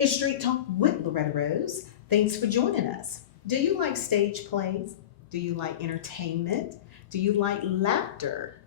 It's Street Talk with Loretta Rose. Thanks for joining us. Do you like stage plays? Do you like entertainment? Do you like laughter?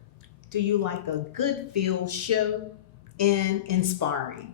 Do you like a good feel show and inspiring?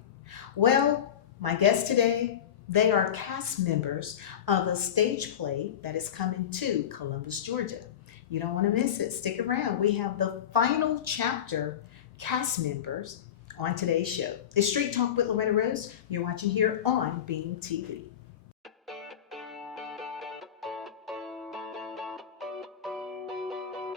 Well, my guests today, they are cast members of a stage play that is coming to Columbus, Georgia. You don't want to miss it. Stick around. We have the final chapter cast members on today's show. It's Street Talk with Loretta Rose. You're watching here on Beam TV.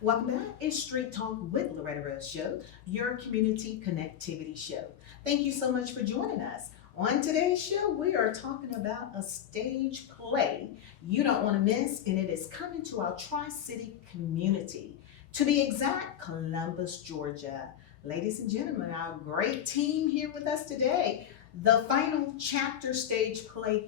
Welcome back. It's Street Talk with Loretta Rose Show, your community connectivity show. Thank you so much for joining us. On today's show, we are talking about a stage play you don't want to miss, and it is coming to our Tri-City community. To be exact, Columbus, Georgia. Ladies and gentlemen, our great team here with us today. The final chapter stage play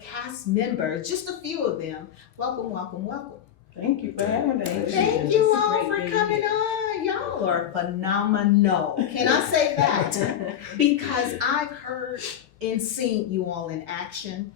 cast members, just a few of them. Welcome, welcome, welcome. Thank you for having us. Thank you all for coming on. Y'all are phenomenal. Can I say that? Because I've heard and seen you all in action.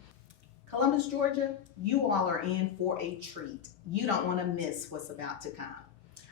Columbus, Georgia, you all are in for a treat. You don't want to miss what's about to come.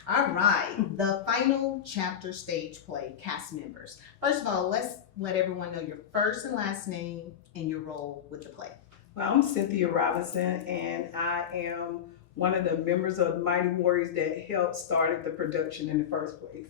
All right, the final chapter stage play cast members. First of all, let's let everyone know your first and last name and your role with the play. Well, I'm Cynthia Robinson, and I am one of the members of the Mighty Warriors that helped started the production in the first place.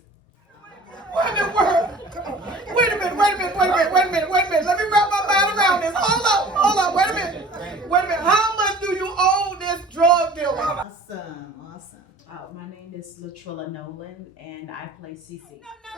What in the world? Wait a minute. Let me wrap my mind around this. Hold up, wait a minute. How much do you owe this drug dealer? Awesome. My name is Latrilla Nolan, and I play Cece.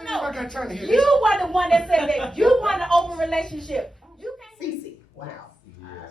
No. I gotta turn to here. You were the one that said that you want an open relationship. You can't. Cece, wow.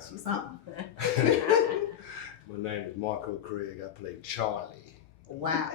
She's something. My name is Marco Craig. I play Charlie. Wow.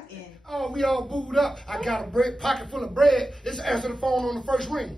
Oh, we all booed up. I got a pocket full of bread. Let's answer the phone on the first ring.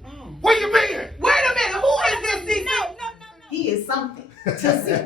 Where you been? Wait a minute. Who is this? No. He is something to see.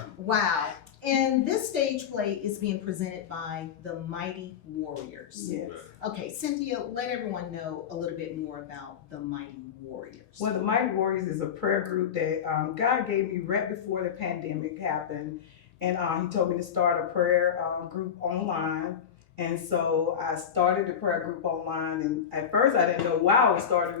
Wow. And this stage play is being presented by the Mighty Warriors. Yes. Okay, Cynthia, let everyone know a little bit more about the Mighty Warriors. Well, the Mighty Warriors is a prayer group that God gave me right before the pandemic happened. And he told me to start a prayer group online. And so I started the prayer group online. And at first I didn't know why I was starting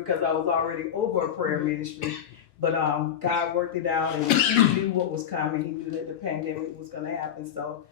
because I was already over a prayer ministry. But God worked it out, and he knew what was coming. He knew that the pandemic was going to happen. So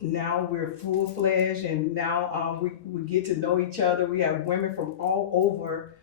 now we're full-fledged, and now we get to know each other. We have women from all over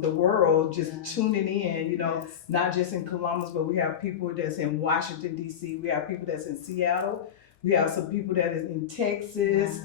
the world just tuning in, Yes. not just in Columbus, but we have people that's in Washington, D.C. We have people that's in Seattle. We have some people that is in Texas,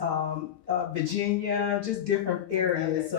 Virginia, just different areas.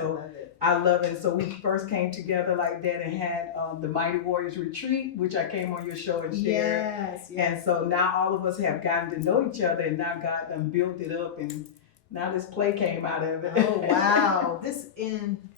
I love it. So we first came together like that and had the Mighty Warriors Retreat, which I came on your show and shared. Yes. And so now all of us have gotten to know each other, and now God done built it up, and now this play came out of it. Oh, wow.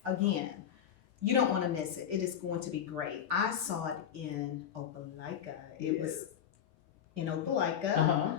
Again, you don't want to miss it. It is going to be great. I saw it in Opelika. It was in Opelika.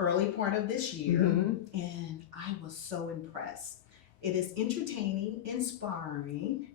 Early part of this year, and I was so impressed. It is entertaining, inspiring,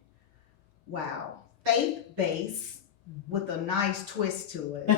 wow, faith-based with a nice twist to it.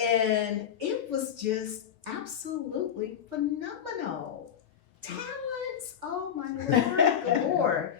And it was just absolutely phenomenal. Talents, oh my Lord, Lord.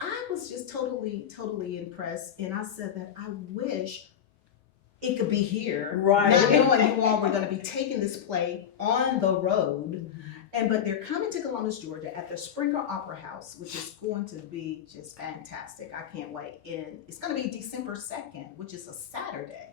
I was just totally impressed, and I said that I wish it could be here, Right. Not knowing you all were going to be taking this play on the road, but they're coming to Columbus, Georgia, at the Springer Opera House, which is going to be just fantastic. I can't wait. And it's going to be December 2nd, which is a Saturday.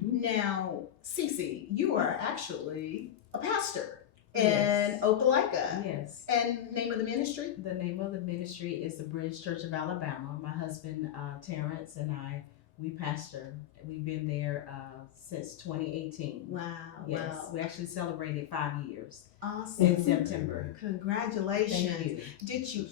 Now, Cece, you are actually a pastor in Opelika. Yes. And name of the ministry? The name of the ministry is the Bridge Church of Alabama. My husband, Terrence, and I we pastor. We've been there since 2018. Wow. Yes, Wow. we actually celebrated 5 years Awesome. in September. Congratulations. Thank you. Did you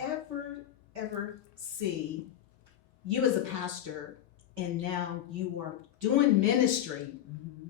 ever see you as a pastor and now you are doing ministry Mhm.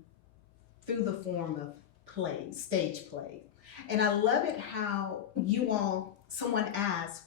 through the form of play, stage play? And I love it how you all, someone asked,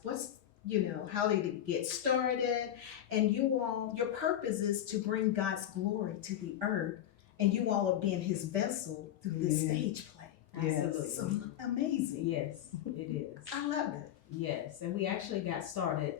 how did it get started? And you all, your purpose is to bring God's glory to the earth. And you all are being his vessel through this stage play. Yes. Absolutely. So amazing. Yes, it is. I love it. Yes, and we actually got started.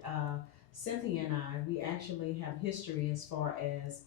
Cynthia and I, we actually have history as far as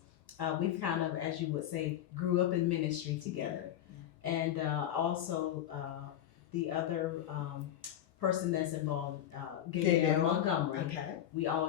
we've kind of, as you would say, grew up in ministry together. And also the other person that's involved, Gaynell Montgomery. Okay.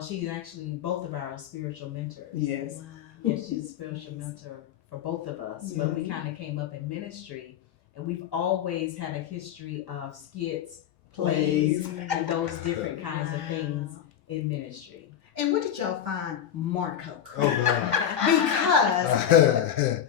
She's actually both of our spiritual mentors. Yes. Wow. Yes, she's a spiritual mentor for both of us. But we kind of came up in ministry, and we've always had a history of skits, plays, and those different kinds of things in ministry. And what did y'all find Marco? Oh God. Because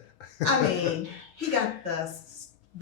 I mean, he got the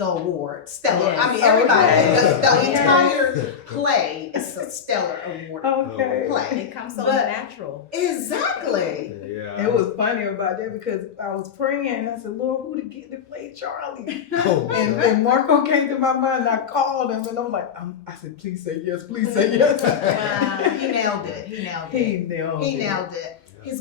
award, stellar. Yes. I mean, everybody, Okay. the entire play is a stellar award Okay. play. It comes so But- natural. Exactly. Yeah. It was funny about that because I was praying and I said, Lord, who to get to play Charlie? Oh, And, God. and Marco came to my mind and I called him and I was like, I said, please say yes, please say yes. Wow, he nailed it. He nailed it. He nailed He it. nailed it. His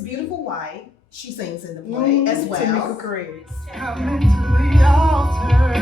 beautiful wife, she sings in the play as well. Tamika Craig. Coming to the altar.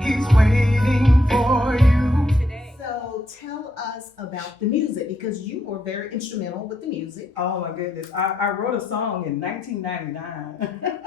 He's waiting for you. So tell us about the music because you were very instrumental with the music. Oh my goodness. I wrote a song in 1999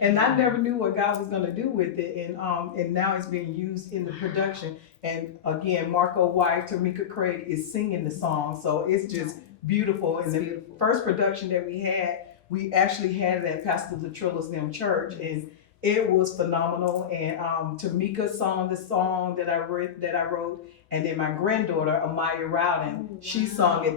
and I never knew what God was gonna do with it. And now it's being used in the production. And again, Marco's wife, Tamika Craig, is singing the song. So it's just beautiful. And the first production that we actually had it at Pastor Latrilla's church, and it was phenomenal. And Tamika sung the song that I wrote, and then my granddaughter Amaya Rowden, she sung it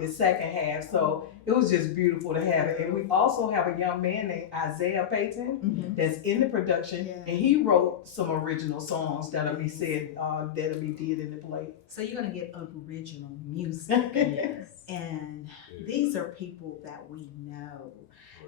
the second half. So it was just beautiful to have it. And we also have a young man named Isaiah Payton that's in the production, and he wrote some original songs that'll be said, that'll be did in the play. So you're gonna get original music. Yes. And these are people that we know.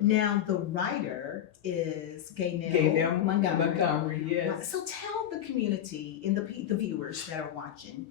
Now the writer is Gaynell Montgomery, yes. So tell the community and the viewers that are watching,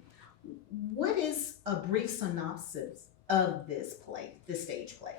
what is a brief synopsis of this play, this stage play?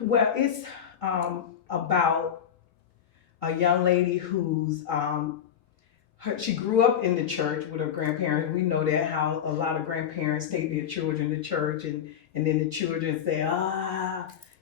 Well, it's about a young lady who's she grew up in the church with her grandparents. We know that how a lot of grandparents take their children to church, and then the children say,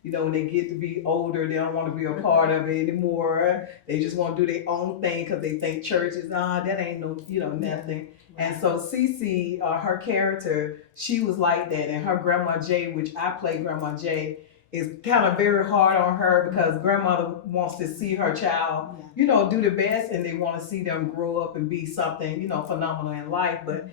when they get to be older, they don't want to be a part of it anymore. They just want to do their own thing because they think church is, that ain't no, nothing. And so Cece, her character, she was like that. And her Grandma Jay, which I play Grandma Jay, is kind of very hard on her because grandmother wants to see her child, do the best, and they want to see them grow up and be something, phenomenal in life. But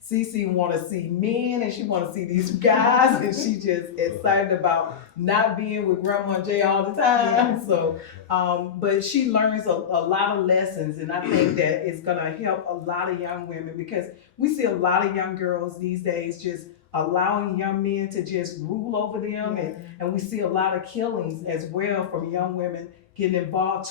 Cece want to see men and she want to see these guys, and she just excited about not being with Grandma Jay all the time. So, but she learns a lot of lessons, and I think that it's gonna help a lot of young women because we see a lot of young girls these days just allowing young men to just rule over them, and we see a lot of killings as well from young women getting involved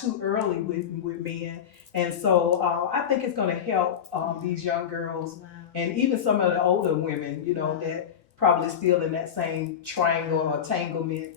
too early with men. And so I think it's gonna help these young girls. And even some of the older women, that probably still in that same triangle or entanglement,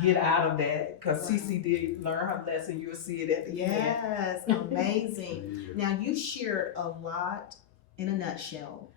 get out of that. Because Cece did learn her lesson. You'll see it at the end. Yes, amazing. Now you shared a lot in a nutshell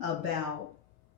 about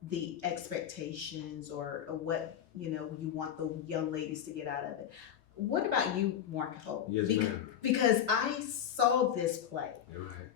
the expectations or what, you want the young ladies to get out of it. What about you, Marco? Yes, ma'am. Because I saw this play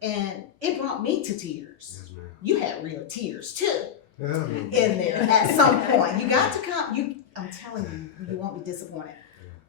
and it brought me to tears. Yes, ma'am. You had real tears too Yeah. in there at some point. You got to come. I'm telling you, you won't be disappointed.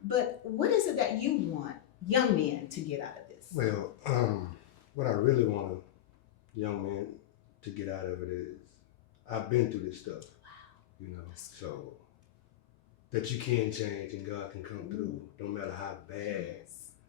But what is it that you want young men to get out of this? Well, what I really want a young man to get out of it is I've been through this stuff, so that you can change and God can come through, no matter how bad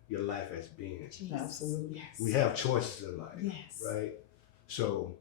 your life has been. Jesus. Absolutely. Yes. We have choices in life, Yes. right? So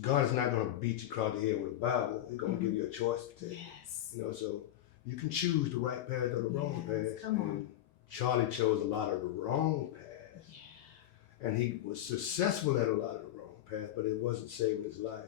God is not going to beat you across the head with a Bible. He's going to give you a choice to take. Yes. You know, so you can choose the right path or the wrong Yes, path. come on. And Charlie chose a lot of the wrong path. Yeah. And he was successful at a lot of the wrong path, but it wasn't saving his life.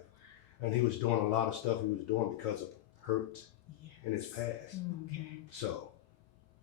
And he was doing a lot of stuff he was doing because of hurt in his past. Okay. So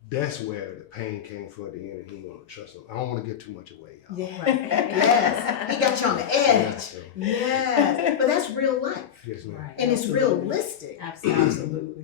that's where the pain came for at the end, and he didn't want to trust him. I don't want to give too much away, y'all. Yeah. Yes. He got you on the edge. So, Yes. But that's real life. yes, ma'am. Right. And it's Absolutely. realistic. Absolutely. Absolutely.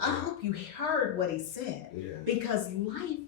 I hope you heard what he said. Yeah. Because life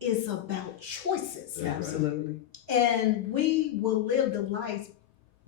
is about choices. Yeah. Absolutely. And we will live the life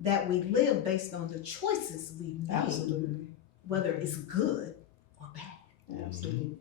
that we live based on the choices we make, Absolutely. whether it's good or bad. Absolutely.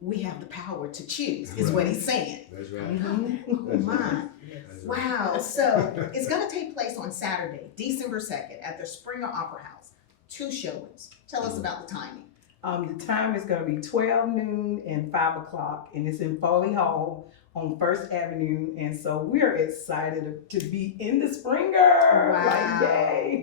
We have the power to choose, is what he's saying. That's right. Oh That's my. right. Yes. That's right. Wow. So it's going to take place on Saturday, December 2nd at the Springer Opera House. 2 showings. Tell us about the timing. The time is going to be 12 noon and 5 o'clock, and it's in Foley Hall on First Avenue. And so we're excited to be in the Springer. Wow. Like, yay.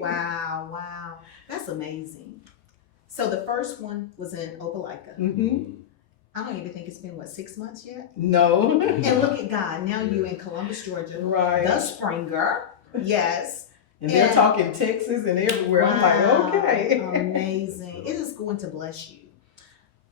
Wow. Wow. That's amazing. So the first one was in Opelika. Mm-hmm. I don't even think it's been, 6 months yet? No. And look at God. Now you in Columbus, Georgia. Right. The Springer. Yes. And they're And- talking Texas and everywhere. I'm Wow. like, okay. Amazing. It is going to bless you.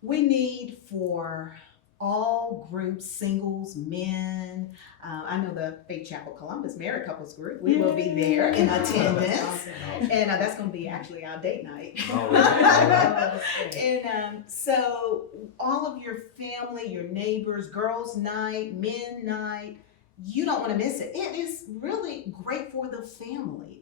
We need for all groups, singles, men. I know the Faith Chapel Columbus married couples group. We will be there in attendance. And that's going to be actually our date night. All right. And so all of your family, your neighbors, girls' night, men' night, you don't want to miss it. It is really great for the family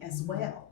as well.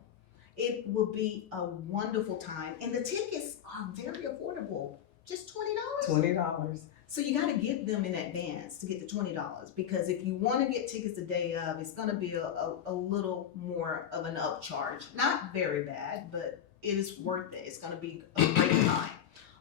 It will be a wonderful time. And the tickets are very affordable, just $20. $20. So you got to get them in advance to get the $20, because if you want to get tickets the day of, it's going to be a little more of an upcharge. Not very bad, but it is worth it. It's going to be a great time.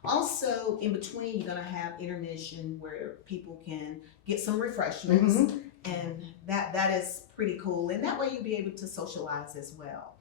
Also, in between, you're going to have intermission where people can get some refreshments, and that is pretty cool. And that way you'll be able to socialize as well.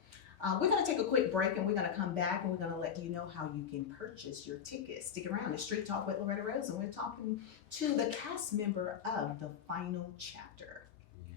We're going to take a quick break, and we're going to come back, and we're going to let you know how you can purchase your tickets. Stick around. It's Street Talk with Loretta Rose, and we're talking to the cast member of The Final Chapter.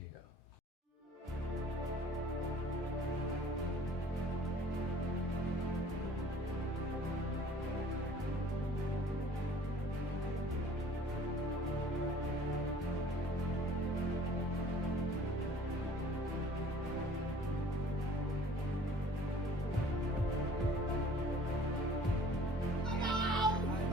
Yeah.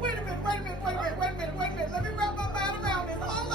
Wait a minute. Let me wrap my mind around this. Hold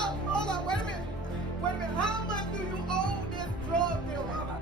up. Wait a minute. How much do you owe this drug dealer?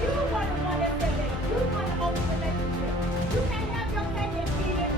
You want the one that said that you want an open relationship. You can't have your cake and eat it.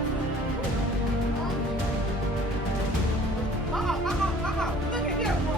Look at here, bro.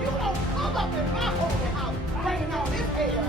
You don't come up in my holy house bringing all this hell.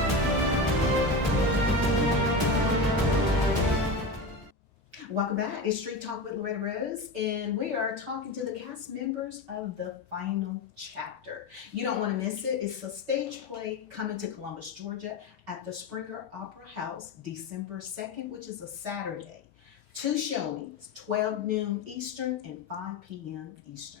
Welcome back. It's Street Talk with Loretta Rose, and we are talking to the cast members of The Final Chapter. You don't want to miss it. It's a stage play coming to Columbus, Georgia at the Springer Opera House, December 2nd, which is a Saturday. 2 showings, 12 noon Eastern and 5 p.m. Eastern.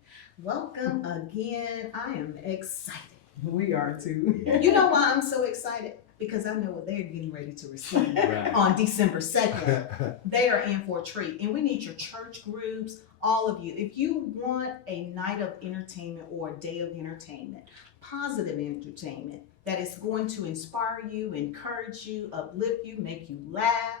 Welcome again. I am excited. We are too. You know why I'm so excited? Because I know what they're getting ready to receive Right. on December 2nd. They are in for a treat. And we need your church groups, all of you. If you want a night of entertainment or a day of entertainment, positive entertainment that is going to inspire you, encourage you, uplift you, make you laugh,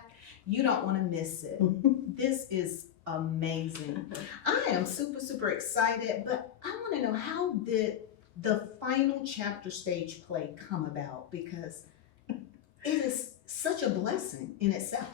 you don't want to miss it. This is amazing. I am super, super excited, but I want to know, how did the final chapter stage play come about? Because it is such a blessing in itself.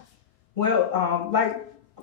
Well, like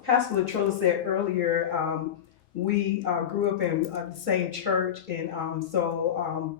Pastor Latrella said earlier, we grew up in the same church, and so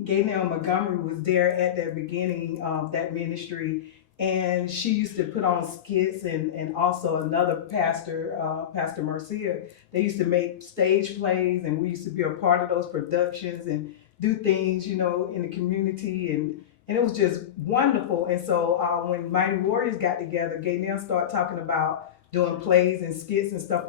Gaynell Montgomery was there at the beginning of that ministry, and she used to put on skits, and also another pastor, Pastor Marcia, they used to make stage plays, and we used to be a part of those productions and do things, you know, in the community, and it was just wonderful. And so when Mighty Warriors got together, Gaynell started talking about doing plays and skits and stuff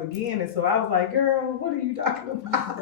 again. And so I was like, girl, what are you talking about?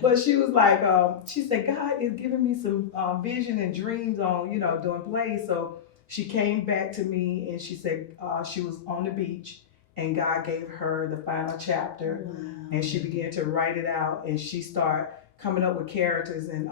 But she was like, she said, God is giving me some vision and dreams on, you know, doing plays. So she came back to me and she said she was on the beach and God gave her the final chapter. Wow. And she began to write it out, and she started coming up with characters. And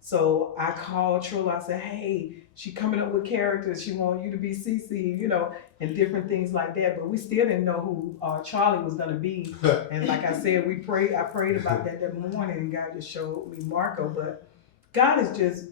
so I called Trilla. I said, hey, she coming up with characters. She want you to be Cece, you know, and different things like that. But we still didn't know who Charlie was going to be. And like I said, I prayed about that morning, and God just showed me Marco. But God has just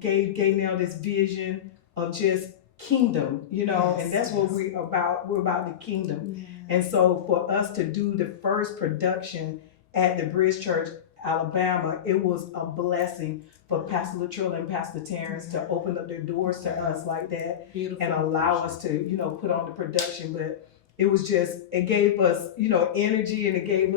gave Gaynell this vision of just kingdom, you know, Yes, and that's what yes. we're about. We're about the kingdom. Yeah. And so for us to do the first production at the Bridge Church, Alabama, it was a blessing for Pastor Latrilla and Pastor Terrence to open up their doors to us like that Beautiful. and allow us to, you know, put on the production. But it was just, it gave us, you know, energy, and it gave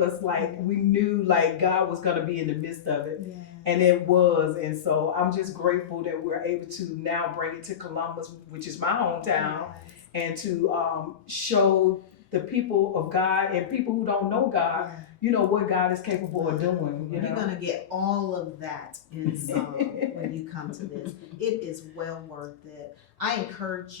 us like, we knew like God was going to be in the midst of it. Yeah. And it was. And so I'm just grateful that we're able to now bring it to Columbus, which is my hometown, and to show the people of God and people who don't know God, Yeah. you know, what God is capable of doing. You You're know? going to get all of that in song when you come to this. It is well worth it. I encourage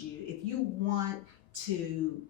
you, if you want to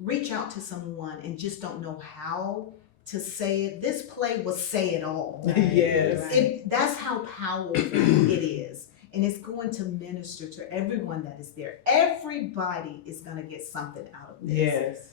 reach out to someone and just don't know how to say it, this play will say it all. Yes. That's how powerful it is. And it's going to minister to everyone that is there. Everybody is going to get something out of this. Yes.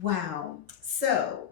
Wow. So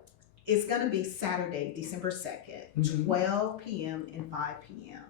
it's going to be Saturday, December 2nd, Mhm. 12 p.m. and 5 p.m.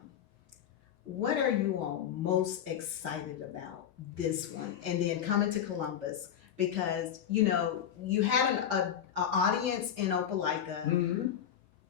What are you all most excited about this one? And then coming to Columbus, because, you know, you had an audience in Opelika, Mhm.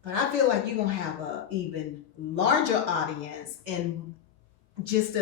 but I feel like you're going to have an even larger audience, and just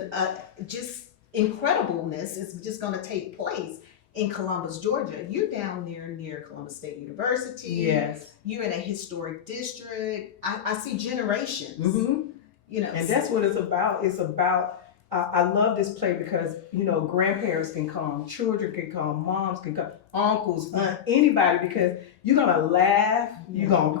just incredibleness is just going to take place in Columbus, Georgia. You're down there near Columbus State University. Yes. You're in a historic district. I see generations. Mhm. You know, And that's what it's about. It's about, I love this play because, you know, grandparents can come, children can come, moms can come, uncles, anybody, because you're going to laugh, you're going to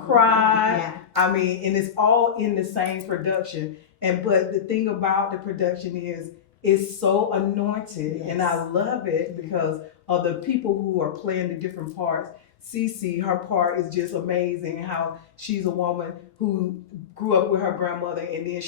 cry. Yeah. I mean, and it's all in the same production. But the thing about the production is, it's so anointed, and I love it because of the people who are playing the different parts. Cece, her part is just amazing. How she's a woman who grew up with her grandmother, and then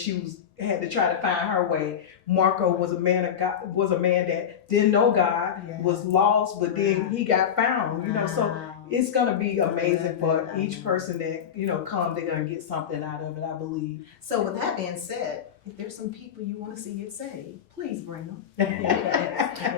had to try to find her way. Marco was a man of God, was a man that didn't know God, was lost, but then he got found. You know, so it's gonna be amazing for each person that, you know, come. They're gonna get something out of it, I believe. So with that being said, if there's some people you want to see get saved, please bring them.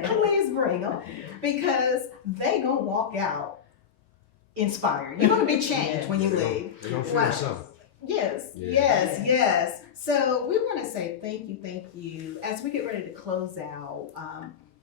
Please bring them, because they gonna walk out inspired. You're gonna be changed when you leave. They're gonna feel Wow. something. Yes, Yeah. yes. So we want to say thank you. As we get ready to close out,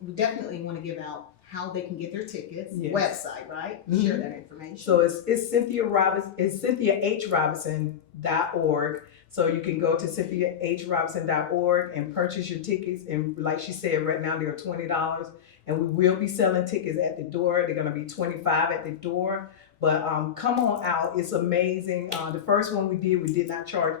we definitely want to give out how they can get their tickets. Yes. Website, right? Mhm. Share that information. So it's Cynthia Robinson, it's CynthiaHRobinson.org. So you can go to CynthiaHRobinson.org and purchase your tickets. And like she said, right now they're $20. And we will be selling tickets at the door. They're gonna be $25 at the door. But come on out, it's amazing. The first one we did not charge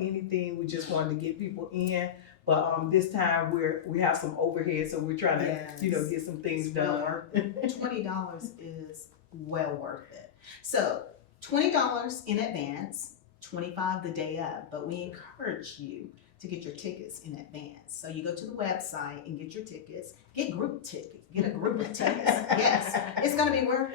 anything. We just wanted to get people in. But this time we have some overhead, so we're trying to, you know, Yes. get some things It's well done. worth it. $20 is well worth it. So $20 in advance, $25 the day of, but we encourage you to get your tickets in advance. So you go to the website and get your tickets, get group tickets, get a group of tickets. Yes, it's gonna be worth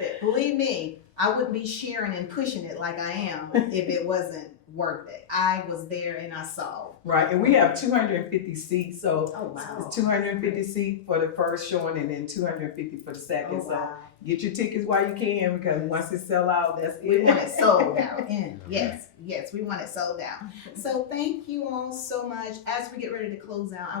it. Believe me, I wouldn't be sharing and pushing it like I am if it wasn't worth it. I was there and I saw. Right, and we have 250 seats, so Oh, wow. it's 250 seats for the first showing and then 250 for the second. Oh, So wow. get your tickets while you can, because once it sell out, that's We it. want it sold out. And yes, we want it sold out. So thank you all so much. As we get ready to close out, I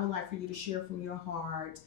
would like for you to share from your heart,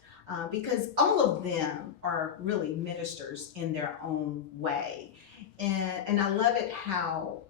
because all of them are really ministers in their own way. And I love it how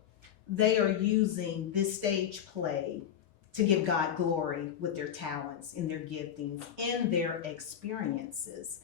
they are using this stage play to give God glory with their talents, in their giftings, in their experiences.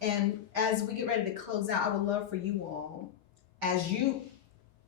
And as we get ready to close out, I would love for you all, as you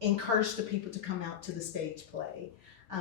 encourage the people to come out to the stage play,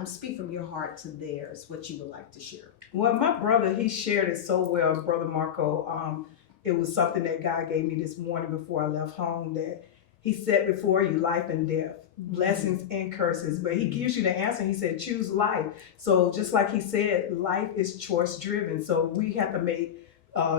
speak from your heart to theirs, what you would like to share. Well, my brother, he shared it so well, Brother Marco. It was something that God gave me this morning before I left home, that he set before you life and death, blessings and curses, but he gives you the answer. He said, choose life. So just like he said, life is choice driven. So we have to make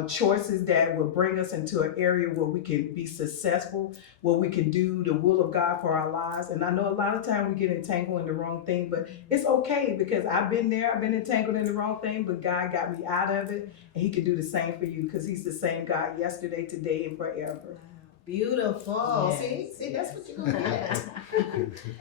choices that will bring us into an area where we can be successful, where we can do the will of God for our lives. And I know a lot of time we get entangled in the wrong thing, but it's okay, because I've been there, I've been entangled in the wrong thing, but God got me out of it, and he can do the same for you, because he's the same God yesterday, today, and forever. Beautiful. Yes, See, that's what you're gonna get.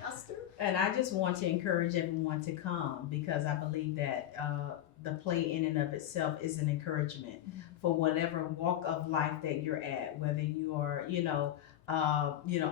Pastor? And I just want to encourage everyone to come, because I believe that the play in and of itself is an encouragement for whatever walk of life that you're at, whether you are,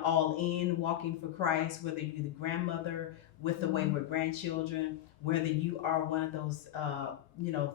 all in walking for Christ, whether you're the grandmother with the wayward grandchildren, whether you are one of those,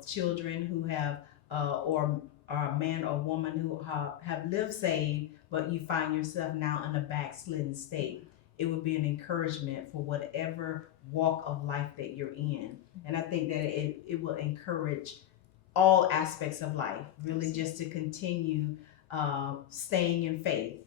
children who have, or are a man or woman who have lived saved, but you find yourself now in a backslidden state. It would be an encouragement for whatever walk of life that you're in. And I think that it will encourage all aspects of life, really, just to continue staying in faith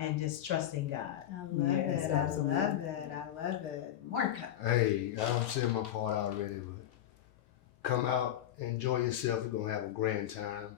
and just trusting God. I love Yes, it. absolutely. I love it. I love it. Marco. Hey, I've said my part already, but come out, enjoy yourself. We're gonna have a grand time.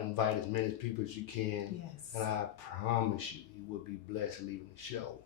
Invite as many people as you can, Yes. and I promise you, you will be blessed leaving the show.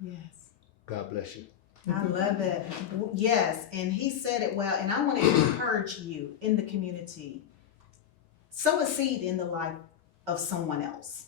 Yes. God bless you. I love it. Yes, and he said it well, and I want to encourage you in the community. Sow a seed in the life of someone else.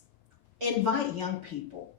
Invite young people.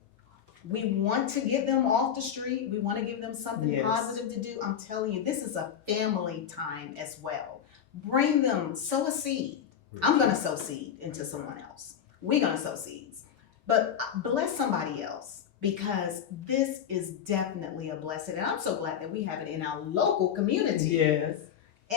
We want to get them off the street. We want to give them something Yes. positive to do. I'm telling you, this is a family time as well. Bring them, sow a seed. I'm going to sow seed into someone else. We're going to sow seeds. But bless somebody else, because this is definitely a blessing. And I'm so glad that we have it in our local community. Yes.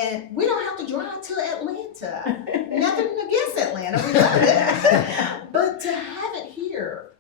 And we don't have to drive to Atlanta. Nothing against Atlanta, we love it. But to have it here,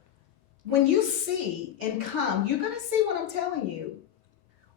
when you see and come, you're gonna see what I'm telling you.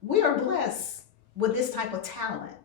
We are blessed with this type of talent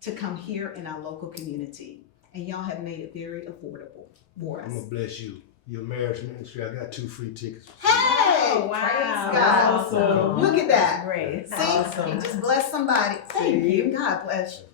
to come here in our local community. And y'all have made it very affordable for us. I'm gonna bless you. Your marriage ministry, I got 2 free tickets. Hey, Oh, wow. praise God. Awesome. Look at that. Great. See, Awesome. he just blessed somebody. Thank See? you. God bless you.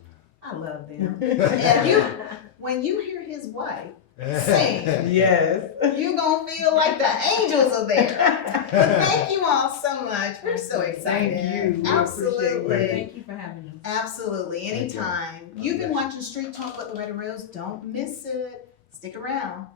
I love them. And when you hear his wife sing, Yes. you're going to feel like the angels are there. But thank you all so much. We're so excited. Thank you. We Absolutely. appreciate it. Thank you for having us. Absolutely. Thank you. Anytime. You've been watching Street Talk with Loretta Rose. Don't miss it. Stick around.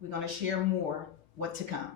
We're going to share more what to come.